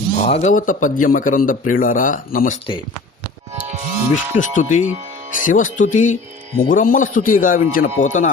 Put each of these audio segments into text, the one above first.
భాగవత పద్య మకరంద ప్రియులారా నమస్తే. విష్ణుస్తుతి, శివస్తుతి, ముగురమ్మల స్తుతి గావించిన పోతన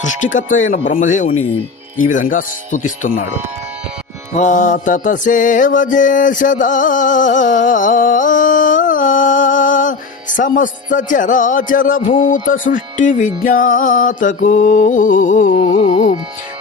సృష్టికర్త అయిన బ్రహ్మదేవుని ఈ విధంగా స్తుతిస్తున్నాడు. ఆతత సేవ చేసదా సమస్త చరాచర భూత సృష్టి విజ్ఞాతకు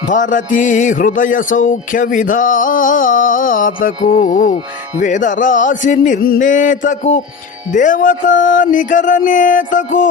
భారతీ హృదయ సౌఖ్య విధాతకు వేదరాశి నిర్ణేతకు దేవతా నికరనేతకు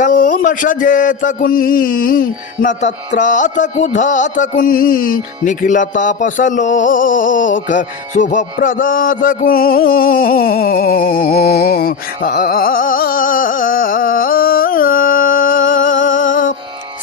కల్మషజేతకున్ నత్రాతకు ధాతకున్ నిఖిల తాపసలోక శుభప్రదాతకు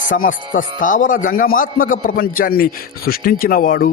సమస్త స్థావర జంగమాత్మక ప్రపంచాన్ని సృష్టించినవాడు,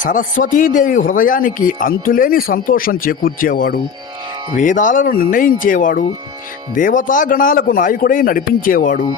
సరస్వతీదేవి హృదయానికి అంతులేని సంతోషం చేకూర్చేవాడు, వేదాలను నిర్ణయించేవాడు, దేవతాగణాలకు నాయకుడై నడిపించేవాడు,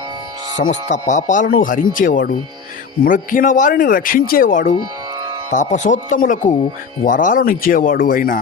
సమస్త పాపాలను హరించేవాడు, మ్రొక్కిన వారిని రక్షించేవాడు, తాపసోత్తములకు వరాలనిచ్చేవాడు అయిన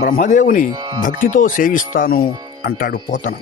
బ్రహ్మదేవుని భక్తితో సేవిస్తాను అంటాడు పోతన.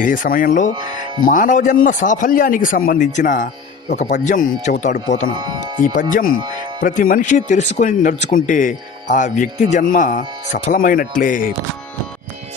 ఇదే సమయంలో మానవ జన్మ సాఫల్యానికి సంబంధించిన ఒక పద్యం చెబుతాడు పోతన. ఈ పద్యం ప్రతి మనిషి తెలుసుకొని నడుచుకుంటే ఆ వ్యక్తి జన్మ సఫలమైనట్లే.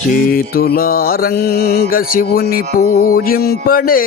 చేతులారంగ శివుని పూజింపడేని,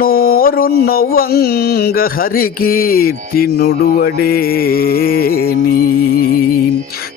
నోరు నవ్వంగ హరికీర్తి నుడువడేని.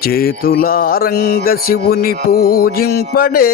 చేతులారంగ శివుని పూజింపడేని,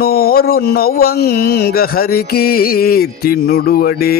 నోరు నవ్వంగ హరికీర్తి నుడువడేని.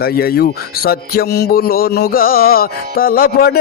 దయయు సత్యంబులోనుగా తలపడేని,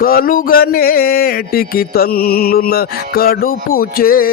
కలుగనేటికి తల్లుల కడుపు చేటు.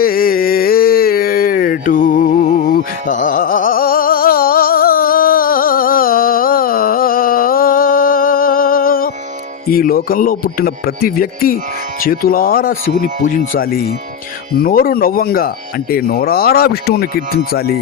ఈ లోకంలో పుట్టిన ప్రతి వ్యక్తి చేతులారా శివుని పూజించాలి, నోరు నవ్వంగా అంటే నోరారా విష్ణువుని కీర్తించాలి,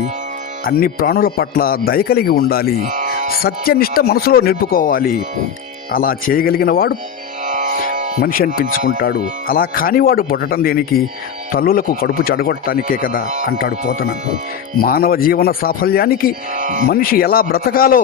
అన్ని ప్రాణుల పట్ల దయ కలిగి ఉండాలి, సత్యనిష్ట మనసులో నిలుపుకోవాలి. అలా చేయగలిగిన వాడు మనిషి అనిపించుకుంటాడు. అలా కానివాడు పుట్టడం దేనికి? తల్లులకు కడుపు చెడగొట్టడానికే కదా అంటాడు పోతన. మానవ జీవన సాఫల్యానికి మనిషి ఎలా బ్రతకాలో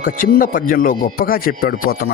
ఒక చిన్న పద్యంలో గొప్పగా చెప్పాడు పోతన.